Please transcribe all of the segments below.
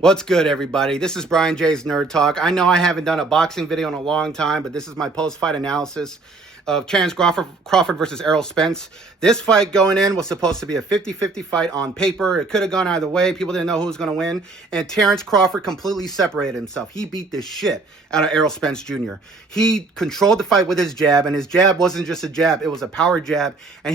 What's good, everybody? This is Brian J's Nerd Talk. I know I haven't done a boxing video in a long time, but this is my post-fight analysis of Terence Crawford versus Errol Spence. This fight going in was supposed to be a 50-50 fight on paper. It could have gone either way. People didn't know who was going to win. And Terence Crawford completely separated himself. He beat the shit out of Errol Spence Jr. He controlled the fight with his jab, and his jab wasn't just a jab. It was a power jab, and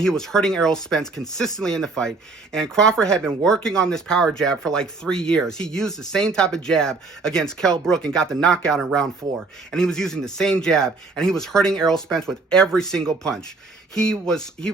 he was hurting Errol Spence consistently in the fight. And Crawford had been working on this power jab for like 3 years. He used the same type of jab against Kell Brook and got the knockout in round 4. And he was using the same jab, and he was hurting Errol Spence with every single punch. He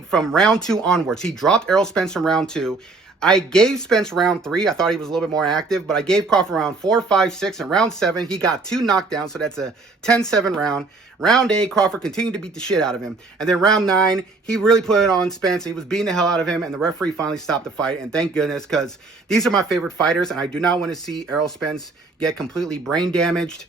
from round 2 onwards, he dropped Errol Spence from round 2. I gave Spence round 3. I thought he was a little bit more active, but I gave Crawford round 4, 5, 6, and round 7. He got 2 knockdowns, so that's a 10-7 round. Round 8, Crawford continued to beat the shit out of him. And then round 9, he really put it on Spence. He was beating the hell out of him, and the referee finally stopped the fight. And thank goodness, because these are my favorite fighters, and I do not want to see Errol Spence get completely brain damaged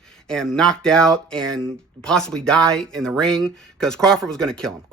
and knocked out and possibly die in the ring, because Crawford was going to kill him.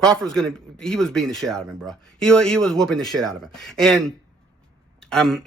He was beating the shit out of him, bro. He was whooping the shit out of him. And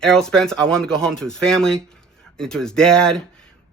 Errol Spence, I wanted to go home to his family and to his dad.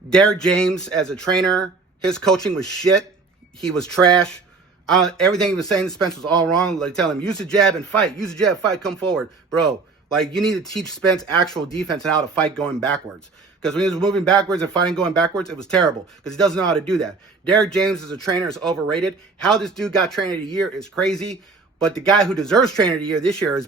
Derek James, as a trainer, his coaching was shit. He was trash. Everything he was saying to Spence was all wrong. Like, tell him, use the jab and fight. Use the jab, fight, come forward. Bro, like, you need to teach Spence actual defense and how to fight going backwards. Because when he was moving backwards and fighting going backwards, it was terrible. Because he doesn't know how to do that. Derek James as a trainer is overrated. How this dude got trainer of the year is crazy. But the guy who deserves trainer of the year this year is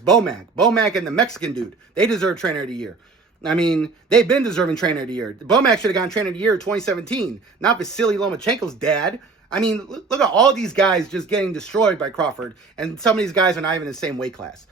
Bomac. Bomac and the Mexican dude. They deserve trainer of the year. I mean, they've been deserving trainer of the year. Bomac should have gotten trainer of the year in 2017. Not Vasily Lomachenko's dad. I mean, look at all these guys just getting destroyed by Crawford. And some of these guys are not even in the same weight class.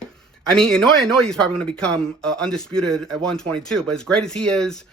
I mean, Inoue he's probably going to become undisputed at 122. But as great as he is,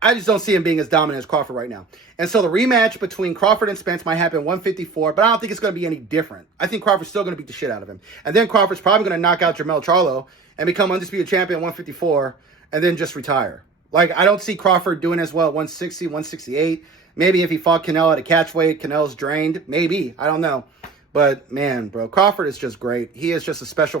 I just don't see him being as dominant as Crawford right now. And so the rematch between Crawford and Spence might happen at 154, but I don't think it's going to be any different. I think Crawford's still going to beat the shit out of him. And then Crawford's probably going to knock out Jermell Charlo and become undisputed champion at 154 and then just retire. Like, I don't see Crawford doing as well at 160, 168. Maybe if he fought Canelo at a catch weight, Canelo's drained. Maybe. I don't know. But, man, bro, Crawford is just great. He is just a special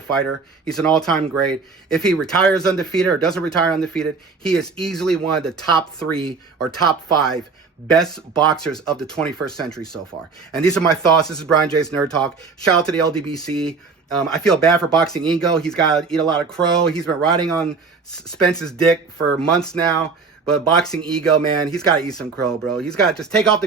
fighter. He's an all-time great. If he retires undefeated or doesn't retire undefeated, he is easily one of the top 3 or top 5 best boxers of the 21st century so far. And these are my thoughts. This is Brian J's Nerd Talk. Shout out to the LDBC. I feel bad for Boxing Ego. He's got to eat a lot of crow. He's been riding on Spence's dick for months now. But Boxing Ego, man, he's got to eat some crow, bro. He's got to just take off the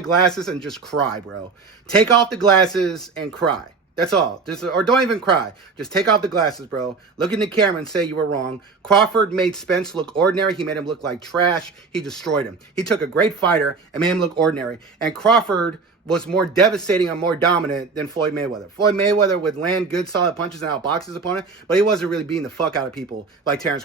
glasses and just cry, bro. Take off the glasses and cry. That's all. Or don't even cry. Just take off the glasses, bro. Look in the camera and say you were wrong. Crawford made Spence look ordinary. He made him look like trash. He destroyed him. He took a great fighter and made him look ordinary. And Crawford was more devastating and more dominant than Floyd Mayweather. Floyd Mayweather would land good, solid punches and outbox his opponent, but he wasn't really beating the fuck out of people like Terence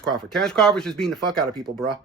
Crawford. Terence Crawford's just beating the fuck out of people, bro.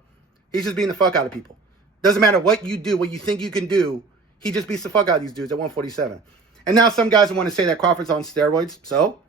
He's just beating the fuck out of people. Doesn't matter what you do, what you think you can do. He just beats the fuck out of these dudes at 147. And now some guys want to say that Crawford's on steroids. So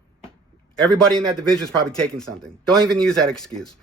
everybody in that division is probably taking something. Don't even use that excuse.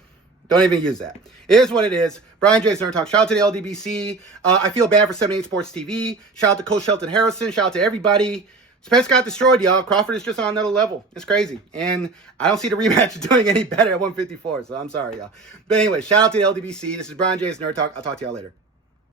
Don't even use that. It is what it is. Brian J's Nerd Talk. Shout out to the LDBC. I feel bad for 78 Sports TV. Shout out to Coach Shelton Harrison. Shout out to everybody. Spence got destroyed, y'all. Crawford is just on another level. It's crazy. And I don't see the rematch doing any better at 154, so I'm sorry, y'all. But anyway, shout out to the LDBC. This is Brian J's Nerd Talk. I'll talk to y'all later.